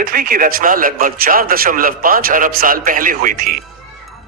पृथ्वी की रचना लगभग 4.5 अरब साल पहले हुई थी।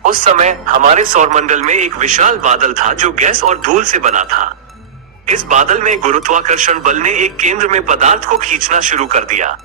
उस समय हमारे सौरमंडल में एक विशाल बादल था जो गैस और धूल से बना था। इस बादल में गुरुत्वाकर्षण बल ने एक केंद्र में पदार्थ को खींचना शुरू कर दिया।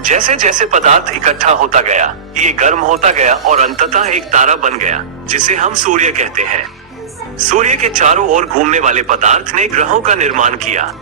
जैसे जैसे पदार्थ इकट्ठा होता गया, ये गर्म होता गया और अंततः एक तारा बन गया, जिसे हम सूर्य कहते हैं। सूर्य के चारों ओर घूमने वाले पदार्थ ने ग्रहों का निर्माण किया।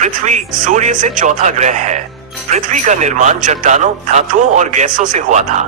पृथ्वी सूर्य से चौथा ग्रह है। पृथ्वी का निर्माण चट्टानों, धातुओं और गैसों से हुआ था।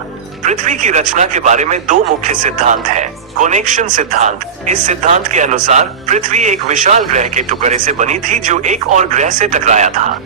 पृथ्वी की रचना के बारे में दो मुख्य सिद्धांत हैं। कोनेक्शन सिद्धांत, इस सिद्धांत के अनुसार पृथ्वी एक विशाल ग्रह के टुकड़े से बनी थी जो एक और ग्रह से टकराया था।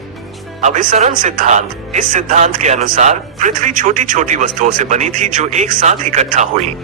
अभिसरण सिद्धांत, इस सिद्धांत के अनुसार पृथ्वी छोटी छोटी वस्तुओं से बनी थी जो एक साथ इकट्ठा हुई।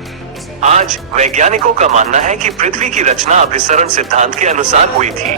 आज वैज्ञानिकों का मानना है कि पृथ्वी की रचना अभिसरण सिद्धांत के अनुसार हुई थी।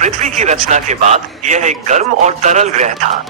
पृथ्वी की रचना के बाद यह एक गर्म और तरल ग्रह था।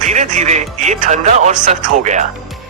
धीरे धीरे ये ठंडा और सख्त हो गया।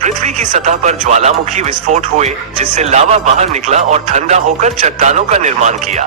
पृथ्वी की सतह पर ज्वालामुखी विस्फोट हुए, जिससे लावा बाहर निकला और ठंडा होकर चट्टानों का निर्माण किया।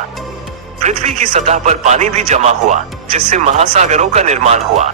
पृथ्वी की सतह पर पानी भी जमा हुआ, जिससे महासागरों का निर्माण हुआ।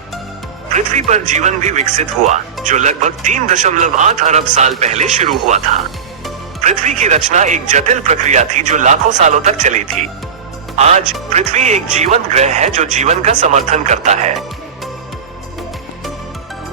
पृथ्वी पर जीवन भी विकसित हुआ, जो लगभग 3.8 अरब साल पहले शुरू हुआ था। पृथ्वी की रचना एक जटिल प्रक्रिया थी जो लाखों सालों तक चली थी। आज पृथ्वी एक जीवंत ग्रह है जो जीवन का समर्थन करता है।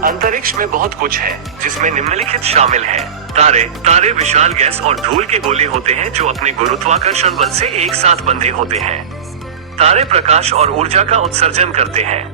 अंतरिक्ष में बहुत कुछ है, जिसमें निम्नलिखित शामिल है। तारे विशाल गैस और धूल के गोले होते हैं जो अपने गुरुत्वाकर्षण बल से एक साथ बंधे होते हैं। तारे प्रकाश और ऊर्जा का उत्सर्जन करते हैं।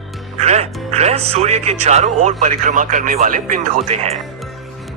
ग्रह सूर्य के चारों ओर परिक्रमा करने वाले पिंड होते हैं।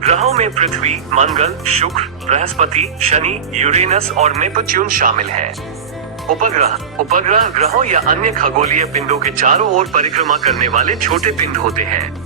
ग्रहों में पृथ्वी, मंगल, शुक्र, बृहस्पति, शनि, यूरेनस और नेपच्यून शामिल हैं। उपग्रह ग्रहों या अन्य खगोलीय पिंडों के चारों ओर परिक्रमा करने वाले छोटे पिंड होते हैं।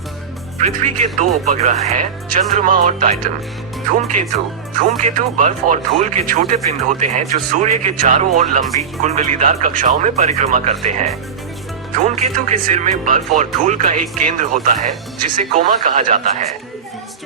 पृथ्वी के दो उपग्रह हैं, चंद्रमा और टाइटन। धूमकेतु बर्फ और धूल के छोटे पिंड होते हैं जो सूर्य के चारों ओर लंबी कुंडलीदार कक्षाओं में परिक्रमा करते हैं। धूमकेतु के सिर में बर्फ और धूल का एक केंद्र होता है, जिसे कोमा कहा जाता है।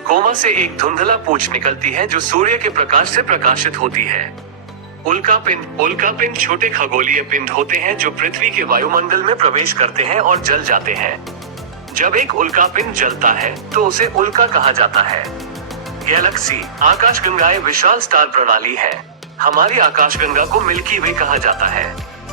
कोमा से एक धुंधला पूंछ निकलती है जो सूर्य के प्रकाश से प्रकाशित होती है। उल्कापिंड छोटे खगोलीय पिंड होते हैं जो पृथ्वी के वायुमंडल में प्रवेश करते हैं और जल जाते हैं। जब एक उल्कापिंड जलता है तो उसे उल्का कहा जाता है। गैलेक्सी, आकाशगंगाएं विशाल स्टार प्रणाली है। हमारी आकाशगंगा को मिल्की वे कहा जाता है।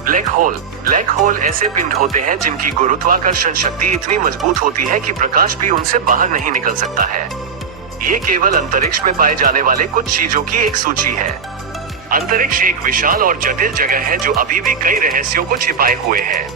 ब्लैक होल ऐसे पिंड होते हैं जिनकी गुरुत्वाकर्षण शक्ति इतनी मजबूत होती है कि प्रकाश भी उनसे बाहर नहीं निकल सकता है। ये केवल अंतरिक्ष में पाए जाने वाले कुछ चीजों की एक सूची है। अंतरिक्ष एक विशाल और जटिल जगह है जो अभी भी कई रहस्यों को छिपाए हुए है।